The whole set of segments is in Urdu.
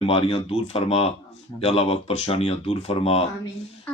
بیماریاں دور فرما یا اللہ پاک پریشانیاں دور فرما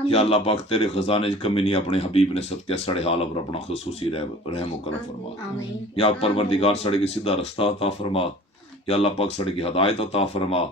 یا اللہ پاک تیرے خزانے کی کمی نہیں اپنے حبیب نے صدقہ سڑے حال پر اپنا خصوصی رحم و کرم فرما یا پروردگار سڑے کی سیدھا رستہ عطا فرما یا اللہ پاک سڑے کی ہدایت عطا فرما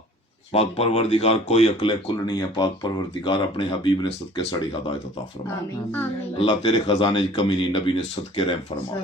پاک پروردگار کوئی عقل کل نہیں ہے پاک پروردگار اپنے حبیب نے صدقے سڑی ہدایت عطا فرما اللہ تیرے خزانے کی کمی نہیں نبی نے صدقے رحم فرما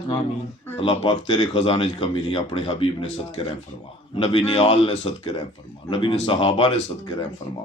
اللہ پاک تیرے خزانے کی کمی نہیں اپنے حبیب نے صدقے رحم فرما نبی نے آل نے صدقے رحم فرما نبی نے صحابہ نے صدقے رحم فرما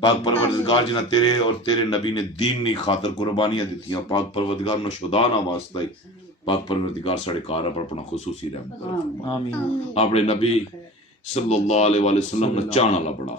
پاک پروردگار جنہ تیرے اور تیرے نبی نے دین نہیں خاطر قربانیاں دیتیاں پاک پروردگار نے شدا نہ واسطہ پاک پروردگار سڑے کار پر اپنا خصوصی رحم فرما اپنے نبی صلی اللہ علیہ وآلہ وسلم نے چاہنا لا بڑا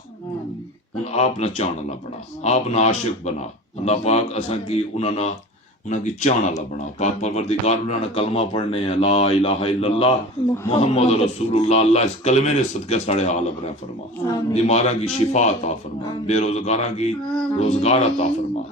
آپ نہ چاہنا لا بڑا آپ نہ عاشق بنا اللہ پاک اساں کی انہاں کی چاہنا لا بنا پاک پروردگار انہاں نے کلمہ پڑھنے ہیں لا الہ الا اللہ محمد رسول اللہ اللہ اس کلمے نے صدقہ ساڑے حال پر فرما بیماراں کی شفا عطا فرما بے روزگاراں کی روزگار عطا فرما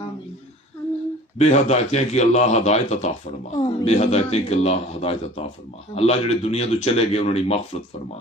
بے ہدایتیں کی اللہ ہدایت عطا فرما بے ہدایتیں کی اللہ ہدایت عطا فرما اللہ جڑے دنیا تو چلے گئے انہوں نے مغفرت فرما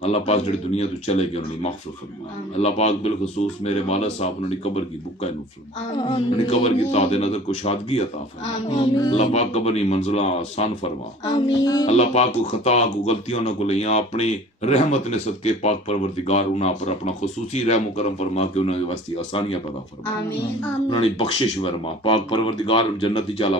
اللہ پاک جڑے دنیا تو چلے گئے انہوں نے مغفرت فرما اللہ پاک بالخصوص میرے مولا صاحب انہوں نے قبر کی بکہ نو فرما انہوں نے قبر کی تاد نظر کو شادگی عطا فرما اللہ پاک قبر کی منزلہ آسان فرما اللہ پاک کو خطا کو غلطیوں نہ کو لیاں اپنی رحمت نے صدقے پاک پروردگار انہاں پر اپنا خصوصی رحم و کرم فرما کہ انہوں نے واسطی آسانیاں پیدا فرما انہوں نے بخشش فرما پاک پروردگار جنتی چالا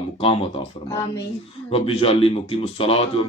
مقام عطا فرما ربی جعلی مقیم الصلاۃ